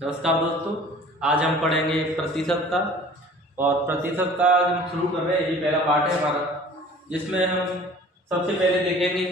नमस्कार दोस्तों, आज हम पढ़ेंगे प्रतिशत का। और प्रतिशत का हम शुरू कर रहे हैं। ये पहला पार्ट है हमारा, जिसमें हम सबसे पहले देखेंगे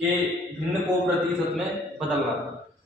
कि भिन्न को प्रतिशत में बदलना।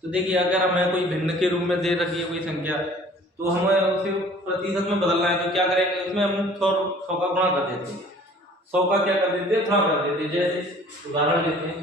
तो देखिए, अगर हमें कोई भिन्न के रूप में दे रखी है कोई संख्या, तो हमें उसे प्रतिशत में बदलना है। तो क्या करेंगे, उसमें हम 100 का गुणा कर देते हैं। 100 का क्या कर देते हैं, गुणा कर देते हैं। जैसे उदाहरण लेते हैं,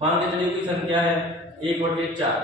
मान के चलिए की संख्या है 1/4।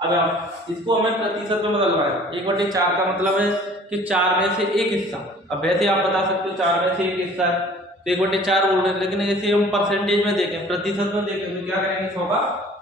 अब आप इसको हमें प्रतिशत में बदलना है। 1/4 का मतलब है कि 4 में से एक हिस्सा। अब वैसे आप बता सकते हो 4 में से एक हिस्सा है तो 1/4 बोल रहे हैं, लेकिन जैसे हम परसेंटेज में देखें, प्रतिशत में देखें, तो क्या करेंगे, 100 का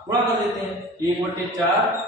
गुणा कर देते हैं। 1/4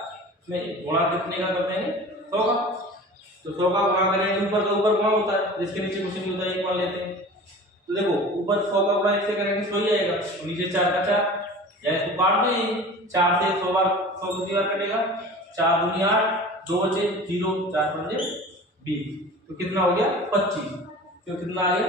में गुणा कितने का करते हैं, 100 का। तो 100 का गुणा करेंगे, ऊपर का ऊपर गुणा होता है, जिसके नीचे कुछ नहीं होता है, 1 मान लेते हैं। तो देखो, ऊपर 100 का गुणा इससे करेंगे 100 ही आएगा, नीचे 4 का 4, या इसको काट दें। 4 से 100 बार 100 कितनी बार कटेगा, 4 दूनी 8, 2 बचे 0, 4 पंजे 20, तो कितना हो गया, 25। तो कितना आ गया,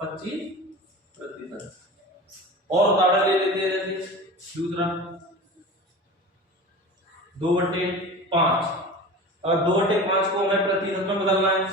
25%। और उदाहरण ले लेते हैं, जैसे दूसरा 2/5। और 2/5 को हमें प्रतिशत में बदलना है,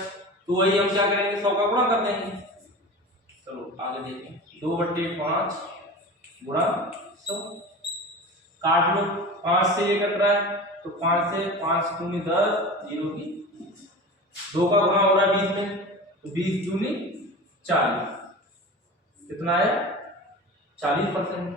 तो वही हम क्या करेंगे, 100 का गुणा कर देंगे। चलो आगे देखें, 2/5 गुणा 100, काट लो। 5 से ये कट रहा है, तो 5 से 5 दूनी 10, 0 की 2 का गुणा हो रहा है 20 में, तो 20 दूनी 40, कितना है, 40%।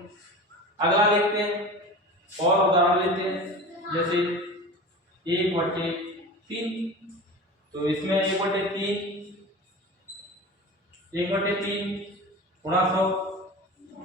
अगला देखते हैं, और उदाहरण लेते हैं, जैसे 1/3। तो इसमें 1/3 गुणा 100।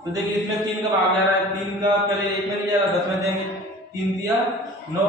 तो देखिए, इसमें 3 का भाग जा रहा है, 3 का पहले 1 में नहीं जा रहा, 10 में देंगे। 3 दिया 9,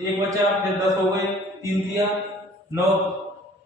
1 बचा, फिर 10 हो गए, 3 दिया 9,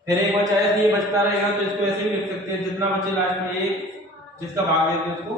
फिर 1 बचा, ऐसे ये बचता रहेगा। तो इसको ऐसे भी लिख सकते हैं, जितना बचे लास्ट में 1, जिसका भाग देते हैं उसको,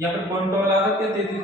या फिर पॉइंटों में ला सकते हैं, 33 3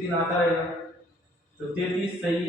3 आता रहेगा। तो 33 सही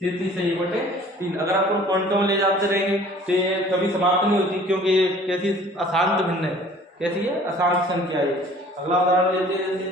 1/3। अगर आप उन पॉइंटों में ले जाते रहेंगे तो ये कभी समाप्त नहीं होती, क्योंकि ये कैसी अशांत भिन्न है, कैसी है, अशांत संख्या है। अगला उदाहरण लेते हैं, जैसे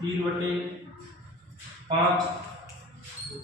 3/5,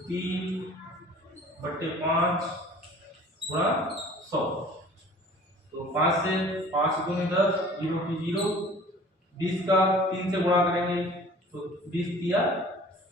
3/5 गुणा 100। तो 5 से 5 दूनी 10, 0 की 0, 20 का 3 से गुणा करेंगे, तो 20 दिया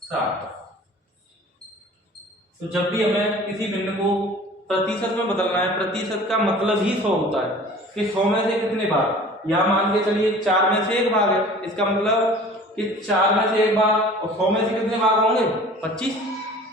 7। तो जब भी हमें किसी भिन्न को प्रतिशत में बदलना है, प्रतिशत का मतलब ही 100 होता है कि 100 में से कितने भाग। यहाँ मान के चलिए 4 में से 1 भाग है, इसका मतलब कि 4 में से 1 भाग, और 100 में से कितने भाग होंगे, 25।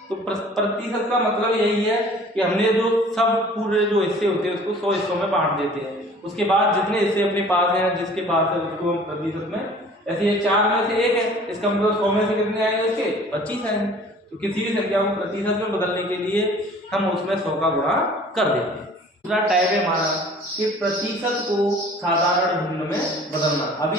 तो प्रतिशत का मतलब यही है कि हमने जो सब पूरे जो हिस्से होते हैं उसको 100 हिस्सों में बांट देते हैं। उसके बाद जितने हिस्से अपने पास हैं, जिसके पास है, उसको हम प्रतिशत में, ऐसे ये 4 में से 1 है, इसका मतलब 100 में से कितने आएंगे, इसके 25 आएंगे। तो किसी भी संख्या को प्रतिशत में बदलने के लिए हम उसमें 100 का गुणा कर देते हैं। दूसरा टाइप है हमारा कि प्रतिशत को साधारण भिन्न में बदलना। अभी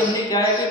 हमने क्या है कि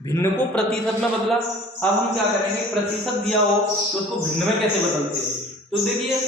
भिन्न को प्रतिशत में बदला, अब हम क्या करेंगे, प्रतिशत दिया हो तो उसको भिन्न में कैसे बदलते हैं। तो देखिए,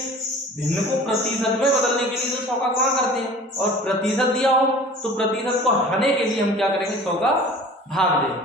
भिन्न को प्रतिशत में बदलने के लिए तो 100 का गुणा करते हैं, और प्रतिशत दिया हो तो प्रतिशत को हटाने के लिए हम क्या करेंगे, 100 का भाग देंगे।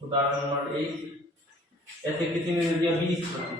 उदाहरण नंबर 1, ऐसे किसी ने दे दिया 20%।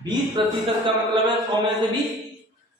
20% का मतलब है 100 में से 20,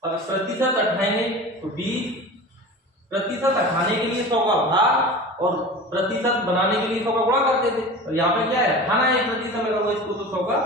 और प्रतिशत हटाएंगे तो 20% हटाने के लिए 100 का भाग, और प्रतिशत बनाने के लिए 100 का गुणा करते थे। और यहाँ पे क्या है, हटाना है प्रतिशत में, तो इसको तो 100 का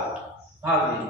भाग देंगे।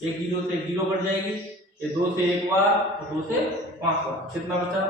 1 0 से 1 0 कट जाएगी, ये 2 से 1 बार, 2 से 5 बार, कितना बचा,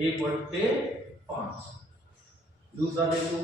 1/5। दूसरा देखो,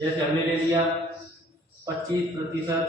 जैसे हमने ले लिया 25%।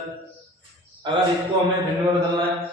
अगर इसको हमें भिन्न में बदलना है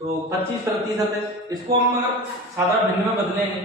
तो 25% है, इसको हम अगर साधारण भिन्न में बदलेंगे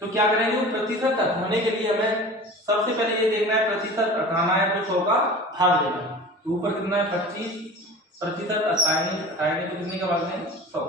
तो क्या करेंगे, प्रतिशत हटाने के लिए हमें सबसे पहले ये देखना है, प्रतिशत हटाना है तो 100 का भाग देना है। तो ऊपर कितना है, 25%, हटाएंगे तो कितने का भाग देंगे, 100।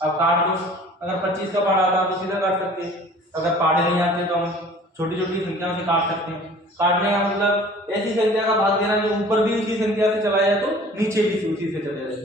अब काट लो, अगर 25 का पार्ट आता है तो सीधा काट सकते हैं, अगर पार्ट नहीं आते तो हम छोटी छोटी संख्याओं से काट सकते हैं। काटने का मतलब ऐसी संख्या का भाग देना जो ऊपर भी उसी संख्या से चला जाए तो नीचे भी उसी से चले जाए।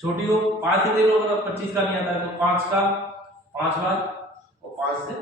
छोटी हो 5 से दे लो, अगर 25 का नहीं आता है तो 5 का 5 बार और 5 से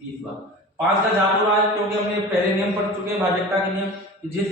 20 बार। 5 का जा तो रहा है क्योंकि हमने पहले नियम पढ़ चुके हैं भाज्यता के नियम, जिस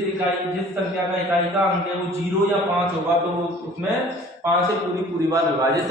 संख्या का इकाई का अंक है वो 0 या 5 होगा तो वो उसमें 5 से पूरी बार विभाजित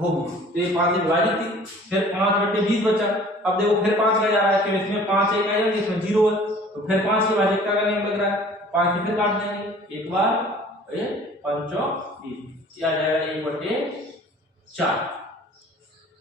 होगी। तो ये 5 से विभाजित थी, फिर 5/20 बचा। अब देखो फिर 5 का जा रहा है, फिर इसमें 5 एक आएगा, इसमें 0 है तो फिर 5 की भाज्यता का नियम लग रहा है, 5 से फिर काट देंगे एक बार, ये 5 और 20 क्या जाएगा 1/4।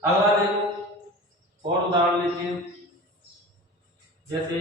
अगला देखो और उदाहरण लेते हैं, जैसे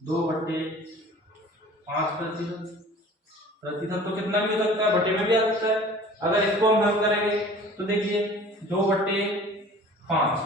2/5 प्रतिशत तो कितना भी हो सकता है, बटे में भी आ सकता है। अगर इसको हम हल करेंगे तो देखिए 2/5।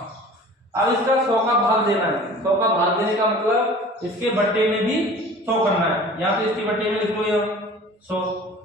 अब इसका 100 का भाग देना है। 100 का भाग देने का मतलब इसके बट्टे में भी 100 करना है। यहाँ पे इसके बट्टे में लिख लो ये 100,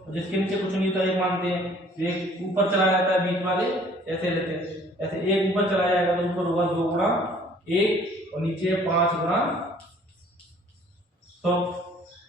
जिसके नीचे कुछ नहीं होता एक मानते हैं, एक ऊपर चला जाता है, बीच वाले ऐसे लेते हैं, ऐसे एक ऊपर चला जाएगा तो ऊपर होगा 2 गुणा 1 और नीचे 5 गुणा 100।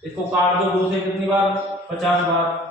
इसको काट दो 2 से कितनी बार, 50 बार।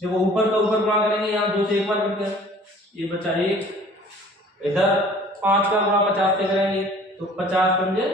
देखो ऊपर का ऊपर गुणा करेंगे, यहाँ 2 से एक बार करते हैं, ये बचा 1, इधर 5 का गुणा 50 से करेंगे तो 50 पंजे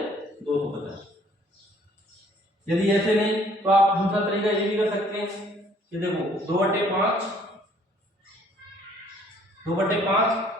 250। यदि ऐसे नहीं तो आप दूसरा तरीका ये भी कर सकते हैं कि देखो 2/5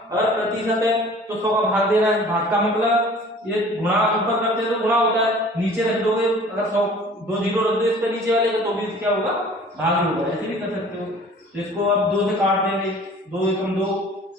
अगर प्रतिशत है तो 100 का भाग देना है। भाग का मतलब ये गुणा ऊपर करते हैं तो गुणा होता है, नीचे रख दोगे अगर 100 2 जीरो रख दो इसके नीचे वाले तो भी क्या होगा, भाग होगा। ऐसे भी कर सकते हो। तो इसको अब 2 से काट देंगे, 2 एकम 2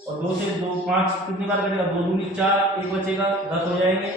और 2 से 2 5 कितनी बार करेगा, 2 दूनी 4, 1 बचेगा 10 हो जाएंगे,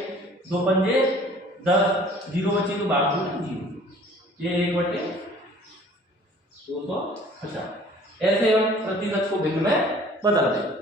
2 पंजे 10, 0 बचे तो भाग दो 0, ये 1/250। ऐसे हम प्रतिशत को भिन्न में बदल दें।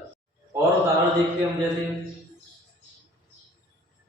और उदाहरण देखते हैं हम, जैसे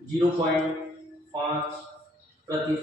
0.5%।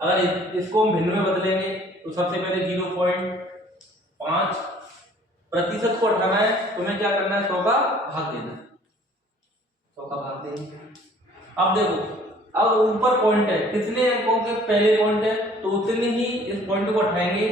अगर इसको हम भिन्न में बदलेंगे तो सबसे पहले 0.5% को हटाना है तो हमें क्या करना है, 100 का भाग देना है। 100 का भाग देंगे। अब देखो अब ऊपर पॉइंट है, कितने अंकों के पहले पॉइंट है तो उतने ही इस पॉइंट को हटाएंगे।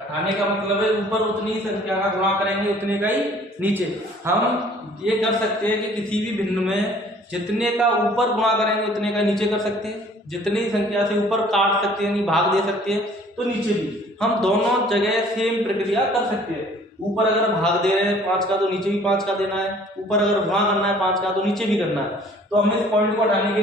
हटाने का मतलब है ऊपर उतनी ही संख्या का गुणा करेंगे उतने का ही नीचे। हम ये कर सकते हैं कि किसी भी भिन्न में जितने का ऊपर गुणा करेंगे उतने का नीचे कर सकते हैं, जितनी संख्या से ऊपर काट सकते हैं भाग दे सकते हैं तो नीचे भी हम दोनों जगह सेम प्रक्रिया कर सकते हैं। ऊपर अगर भाग दे रहे हैं 5 का तो नीचे भी 5 का देना है, ऊपर अगर गुणा करना है 5 का तो नीचे भी करना है। तो हमें इस पॉइंट को हटाने के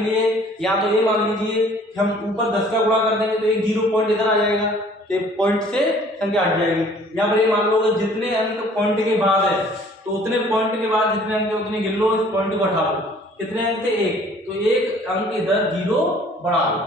लिए या तो ये मान लीजिए कि हम ऊपर 10 का गुणा कर देंगे तो एक 0 पॉइंट इधर आ जाएगा, एक पॉइंट से संख्या हट जाएगी। या फिर ये मान लो जितने अंक पॉइंट के बाद है तो उतने पॉइंट के बाद जितने अंक उतने गिन लो, इस पॉइंट को हटा दो। कितने अंक थे, 1, तो एक अंक इधर 0 बढ़ा दो।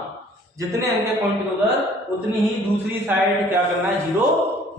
जितने अंक के पॉइंट के उधर उतनी ही दूसरी साइड क्या करना है, 0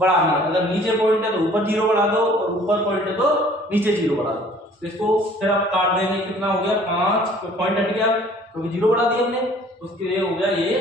बढ़ाना है। अगर नीचे पॉइंट है तो ऊपर 0 बढ़ा दो और ऊपर पॉइंट है तो नीचे 0 बढ़ा दो। तो इसको फिर आप काट देंगे, कितना हो गया 5, पॉइंट हट गया क्योंकि 0 बढ़ा दिया हमने, उसके लिए हो गया ये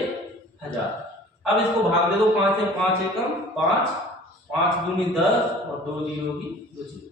1000। अब इसको भाग दे दो 5 से, 5 एकम 5, 5 दूनी 10 और 2 जीरो की 2 जीरो,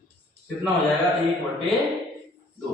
कितना हो जाएगा 1/2।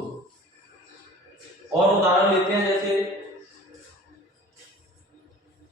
और उदाहरण लेते हैं, जैसे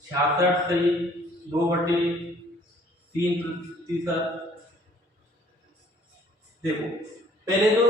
66 सही 2/3%। देखो पहले तो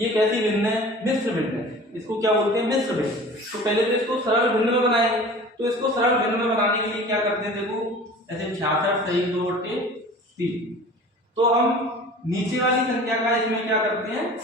ये कैसी भिन्न है, मिश्र भिन्न है, इसको क्या बोलते हैं, मिश्र भिन्न। तो पहले तो इसको सरल भिन्न में बनाएंगे। तो इसको सरल भिन्न में बनाने के लिए क्या करते हैं, देखो ऐसे 66 सही 2/3, तो हम नीचे वाली संख्या का इसमें क्या करते हैं,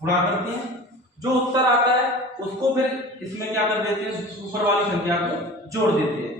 गुणा करते हैं। जो उत्तर आता है उसको फिर इसमें क्या कर देते हैं, ऊपर वाली संख्या को जोड़ देते हैं,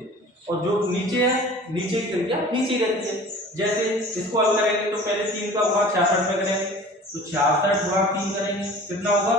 और जो नीचे है नीचे की संख्या नीचे रहती है। जैसे इसको हल करेंगे तो पहले 3 का गुणा 66 में करेंगे तो 66 गुणा 3 करेंगे, कितना होगा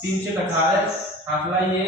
3 से 18, आंकड़ा ये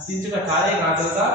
3 से 18, आंकड़ा का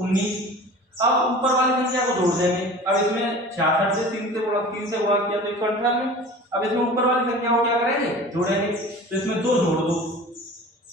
19। अब ऊपर वाली संख्या को जोड़ देंगे। अब इसमें 66 से 3 से गुणा किया तो 198। अब इसमें ऊपर वाली संख्या को क्या करेंगे, जोड़ेंगे। तो इसमें 2 जोड़ दो,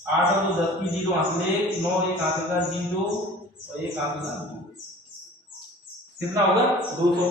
8 और 2 10 की 0, आंकड़े 9, एक आंकड़ा का 0 और एक आंकड़ा का 2, कितना होगा 200।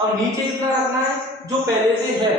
अब नीचे कितना रखना है, जो पहले से है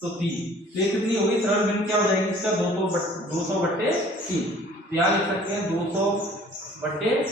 तो 3, तो ये कितनी होगी, सरल भिन्न क्या हो जाएगी इसका 200/3। तो यहाँ लिख सकते हैं 200/3।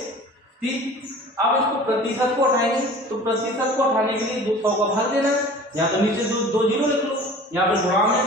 अब इसको प्रतिशत को हटाएंगे, तो प्रतिशत को हटाने के लिए 100 का भाग देना है, या तो नीचे दो जीरो लिख लो, यहाँ पर गुणा में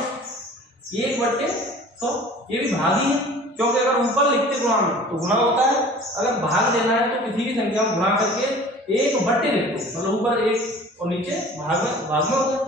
1/100, ये भी भाग ही है, क्योंकि अगर ऊपर लिखते गुणा में तो गुणा होता है, अगर भाग देना है तो किसी भी संख्या में गुणा करके 1/, लिख दो, मतलब ऊपर 1 और नीचे भाग में हो गया।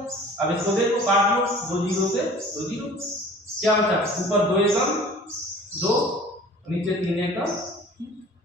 अब इसको देखो, काट लो, 2 जीरो से 2 जीरो, क्या बचा, ऊपर 2 एकम 2, नीचे 3 एकम,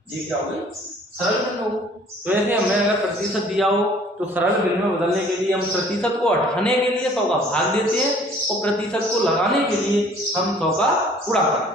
ये क्या हो गया, सरल भिन्न हो। तो ऐसे हमें अगर प्रतिशत दिया हो तो सरल भिन्न में बदलने के लिए हम प्रतिशत को हटाने के लिए 100 का भाग देते हैं और प्रतिशत को लगाने के लिए हम 100 का गुणा करते हैं।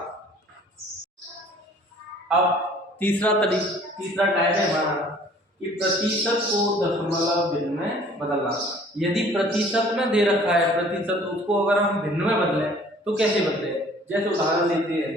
अब तीसरा टाइप है हमारा कि प्रतिशत को दशमलव भिन्न में बदलना। यदि प्रतिशत में दे रखा है प्रतिशत, उसको अगर हम भिन्न में बदलें तो कैसे बदले, जैसे उदाहरण लेते हैं,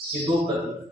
ये 2%,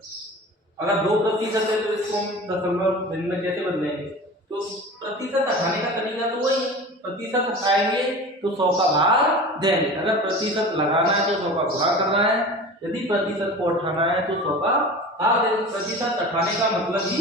अगर 2% है तो इसको हम दशमलव भिन्न में कैसे बदलेंगे, तो प्रतिशत हटाने का तरीका तो वही है, प्रतिशत हटाएंगे तो 100 का भाग देंगे, अगर प्रतिशत लगाना है तो 100 का गुणा करना है, यदि प्रतिशत को हटाना है तो 100 का भाग देना। प्रतिशत हटाने का मतलब ही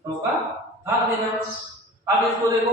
100 का भाग देना। अब इसको देखो,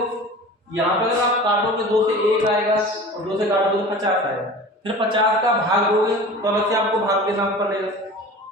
यहाँ पर अगर आप काटोगे 2 से 1 आएगा और 2 से काटोगे तो 50 आएगा, फिर 50 का भाग दोगे तो अलग से आपको भाग देना पड़ेगा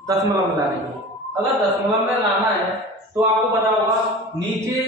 दशमलव में लाने के। अगर दशमलव में लाना है तो आपको पता होगा नीचे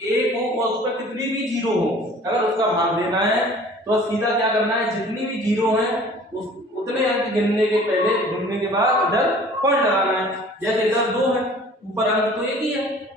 1 हो और उस पर कितनी भी जीरो हो, अगर उसका भाग देना है तो सीधा क्या करना है, जितनी भी जीरो है उतने अंक गिनने के पहले, गिनने के बाद इधर पॉइंट लगाना है। जैसे इधर 2 है, ऊपर अंक तो 1 ही है,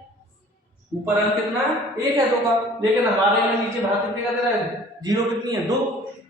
ऊपर अंक कितना है, 1 है 2 का, लेकिन हमारे में नीचे भाग कितने का दे रहा है, जीरो कितनी है, 2,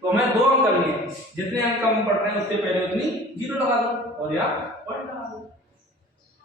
तो हमें 2 अंक करनी है, जितने अंक कम पड़ रहे हैं उससे पहले उतनी जीरो लगा दो और यहाँ पॉइंट लगा दो।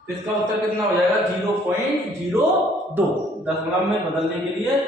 तो इसका उत्तर कितना हो जाएगा, 0.02। दशमलव में बदलने के लिए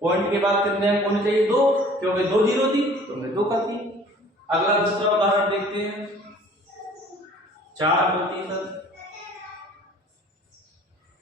पॉइंट के बाद कितने अंक होने चाहिए, 2, क्योंकि 2 जीरो थी तो हमने 2 कर दी। अगला दूसरा उदाहरण देखते हैं, 4%।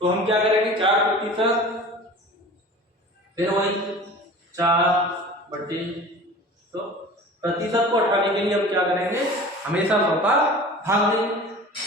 तो हम क्या करेंगे, 4%, फिर वही 4/, तो प्रतिशत को हटाने के लिए हम क्या करेंगे, हमेशा 100 का भाग देंगे।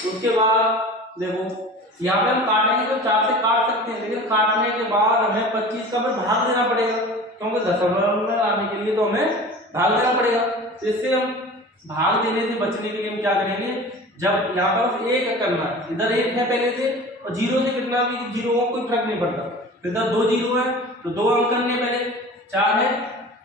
उसके बाद देखो यहाँ पे हम काटेंगे तो 4 से काट सकते हैं, लेकिन काटने के बाद हमें 25 का हमें भाग देना पड़ेगा, क्योंकि दशमलव में आने के लिए तो हमें भाग देना पड़ेगा। तो इससे हम भाग देने से बचने के लिए हम क्या करेंगे, जब यहाँ पर 1 करना है, इधर 1 है पहले से और जीरो से कितना भी जीरो हो कोई फर्क नहीं पड़ता, इधर 2 जीरो है तो 2 अंक करने पहले, 4 है,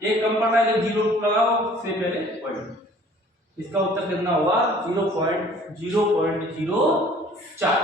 1 कम पड़ रहा है, 0 लगाओ से पहले पॉइंट। इसका उत्तर कितना होगा, 0.04।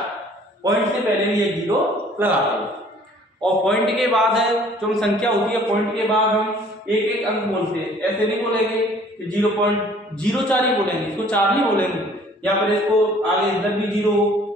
पॉइंट से पहले भी एक जीरो लगा दो, और पॉइंट के बाद है जो संख्या होती है, पॉइंट के बाद हम एक एक अंक बोलते हैं, ऐसे नहीं बोलेंगे कि 0.04 ही बोलेंगे, इसको 4 नहीं बोलेंगे, या फिर इसको आगे इधर भी 0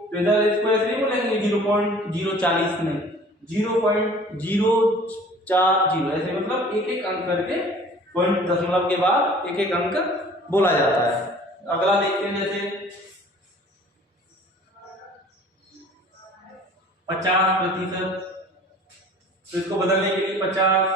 तो इधर इसको ऐसे नहीं बोलेंगे 0.040 नहीं, 0.040, ऐसे मतलब एक एक अंक करके पॉइंट दशमलव के बाद एक एक अंक बोला जाता है। अगला देखते हैं, जैसे 50%, तो इसको बदलने के लिए 50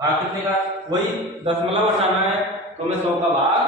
भाग कितने का, वही दशमलव हटाना है तो हमें 100 का भाग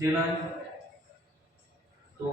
देना है। तो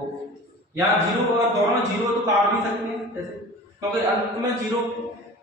यहाँ जीरो, अगर दोनों जीरो तो काट भी सकते हैं ऐसे, क्योंकि अंत में जीरो,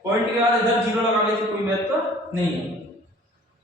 पॉइंट के बाद इधर जीरो लगाने से कोई महत्व नहीं है।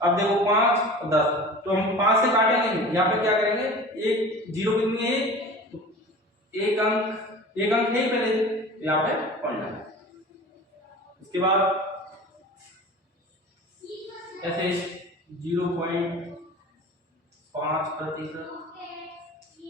अब देखो 5 और 10, तो हम 5 से काटेंगे नहीं, यहाँ पे क्या करेंगे, एक जीरो कितनी है, तो एक अंक है ही पहले, यहाँ पे पॉइंट है। इसके बाद ऐसे 0.5%,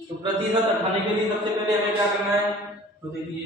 तो प्रतिशत हटाने के लिए सबसे पहले हमें क्या करना है, तो देखिए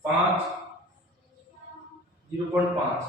0.5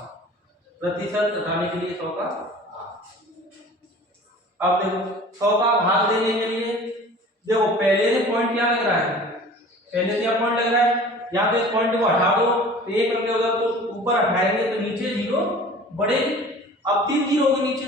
प्रतिशत हटाने के लिए 100 का। अब देखो 100 का भाग देने के लिए देखो पहले से पॉइंट क्या लग रहा है, पहले से यहाँ पॉइंट लग रहा है, यहाँ पे इस पॉइंट को हटा दो तो 1 करके होगा, तो ऊपर हटाएंगे तो नीचे जीरो बढ़ेगी। अब 3 जीरो हो गए, नीचे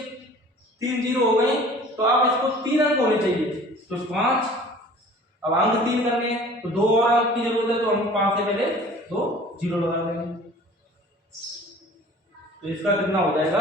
3 जीरो हो गए, तो अब इसको 3 अंक होने चाहिए, तो 5, अब अंक 3 करने हैं तो 2 और अंक की जरूरत है, तो हम 5 से पहले 2 जीरो लगा देंगे, तो इसका कितना हो जाएगा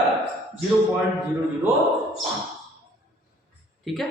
0.005। ठीक है।